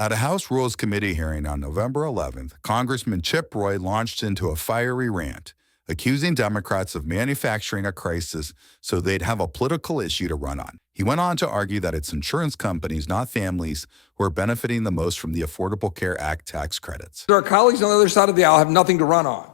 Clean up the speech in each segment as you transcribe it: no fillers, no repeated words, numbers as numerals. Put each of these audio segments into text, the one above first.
At a House Rules Committee hearing on November 11th, Congressman Chip Roy launched into a fiery rant, accusing Democrats of manufacturing a crisis so they'd have a political issue to run on. He went on to argue that it's insurance companies, not families, who are benefiting the most from the Affordable Care Act tax credits. Our colleagues on the other side of the aisle have nothing to run on.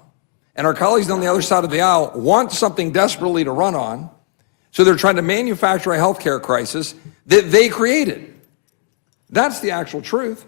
And our colleagues on the other side of the aisle want something desperately to run on, so they're trying to manufacture a healthcare crisis that they created. That's the actual truth.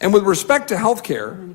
And with respect to healthcare,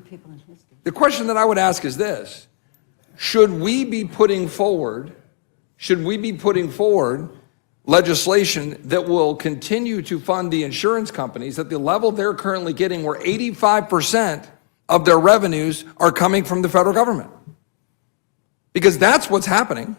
the question that I would ask is this: should we be putting forward legislation that will continue to fund the insurance companies at the level they're currently getting, where 85% of their revenues are coming from the federal government? Because that's what's happening.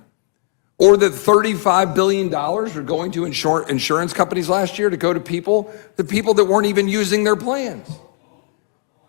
Or that $35 billion are going to insurance companies last year to go to the people that weren't even using their plans.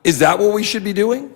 Is that what we should be doing?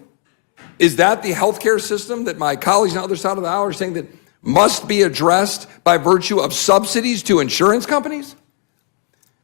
Is that the healthcare system that my colleagues on the other side of the aisle are saying that must be addressed by virtue of subsidies to insurance companies?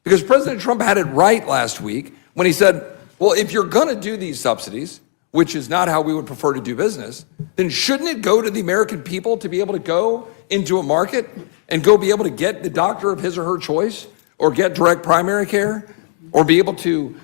Because President Trump had it right last week when he said, well, if you're going to do these subsidies, which is not how we would prefer to do business, then shouldn't it go to the American people to be able to go into a market and go be able to get the doctor of his or her choice, or get direct primary care, or be able to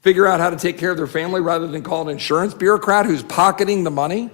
figure out how to take care of their family rather than call an insurance bureaucrat who's pocketing the money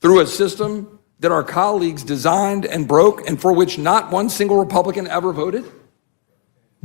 through a system that our colleagues designed and broke, and for which not one single Republican ever voted,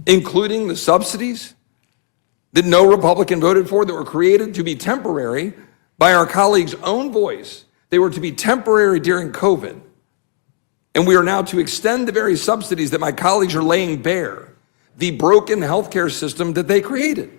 including the subsidies that no Republican voted for, that were created to be temporary by our colleagues' own voice. They were to be temporary during COVID. And we are now to extend the very subsidies that my colleagues are laying bare, the broken healthcare system that they created.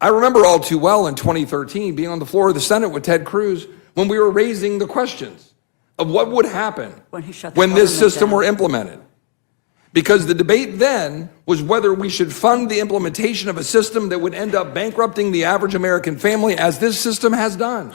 I remember all too well in 2013 being on the floor of the Senate with Ted Cruz when we were raising the questions of what would happen when this system were implemented. Because the debate then was whether we should fund the implementation of a system that would end up bankrupting the average American family, as this system has done.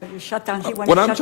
What I'm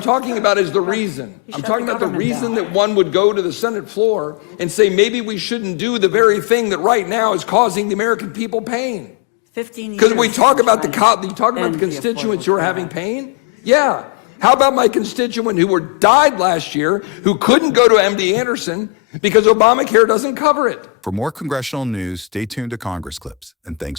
talking about is the reason. I'm talking about the reason that one would go to the Senate floor and say maybe we shouldn't do the very thing that right now is causing the American people pain. 15 years. Because we talk about the constituents who are having pain. Yeah. How about my constituent who died last year, who couldn't go to MD Anderson because Obamacare doesn't cover it? For more congressional news, stay tuned to Congress Clips, and thanks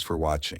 for watching.